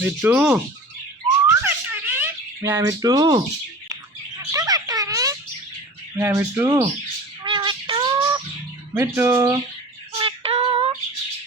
মিট্টু মিয়া মিট্টু মিয়া মিট্টু মিট্টু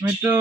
মিট্টু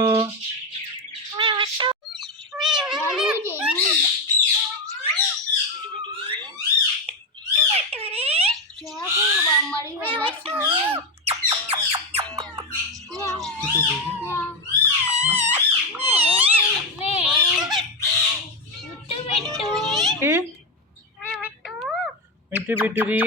মিট্টু মিট্টু রি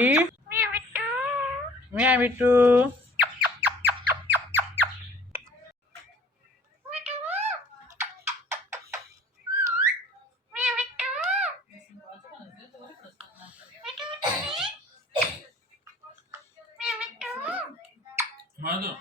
মিয়া Mittu Mother,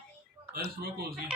let's work with you.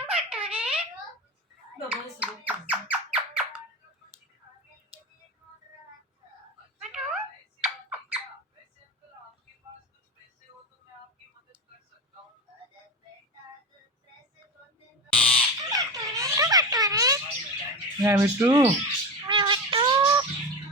Mia Mittu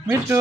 Mittu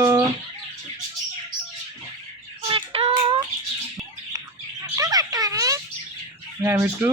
Mia Mittu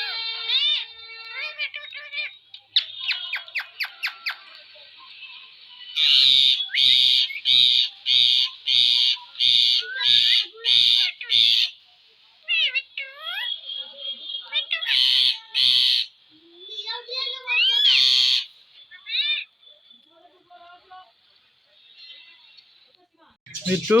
Mittu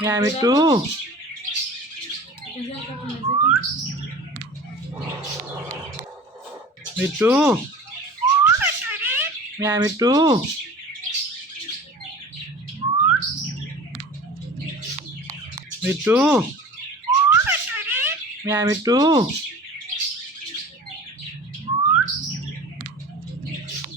Mia Mittu Mittu Mia Mittu Mittu Mia Mittu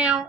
Meow.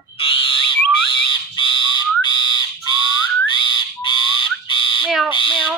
Meow, meow.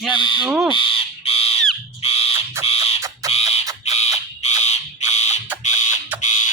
Meow, Bittu.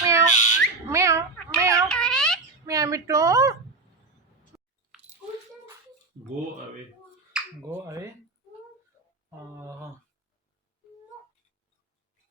Meow, meow, meow. Meow, Bittu. Go away. Go away.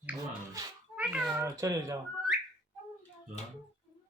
Go on. चले जाओ. Run.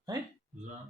हैं? Run.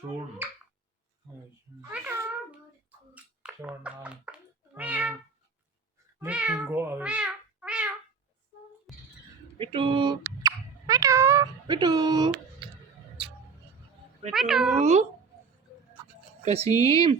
Shown. Sure, man. Let him go away. Bittu. Bittu. Bittu. Kasim.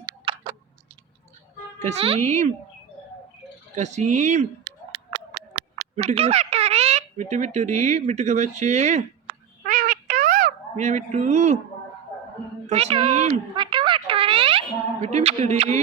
Kasim. Kasim. Bittu के बिट्टू बिट्टू दी बिट्टू के बच्चे मियाँ बिट्टू कसीम बिट्टू बिट्टू दी बिट्टू बिट्टू बिट्टू दी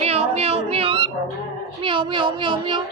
म्याऊ म्याऊ म्याऊ म्याऊ म्याऊ म्याऊ म्याऊ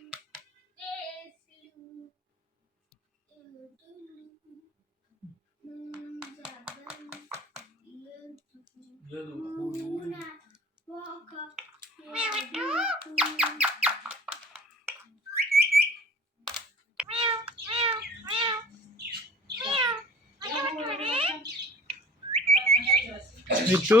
बिट्टू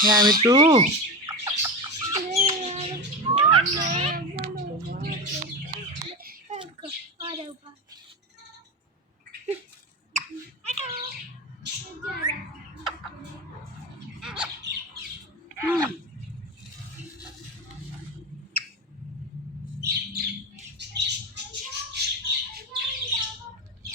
क्या बिट्टू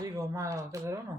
देखो माँ तो करो ना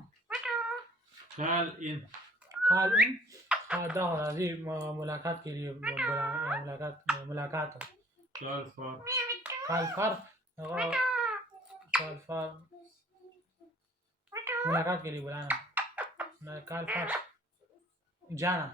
Call in. कॉल इन दा हो रहा जी मुलाकात के लिए मुलाकात Call for. कॉल फॉर मुलाकात के लिए बुलाना कॉल फॉर जाना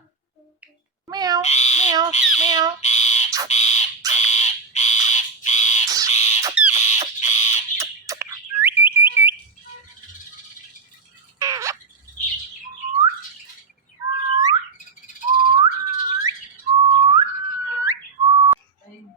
म्याऊ म्याऊ म्याऊ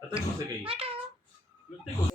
Até que você quer ir? Não tem como.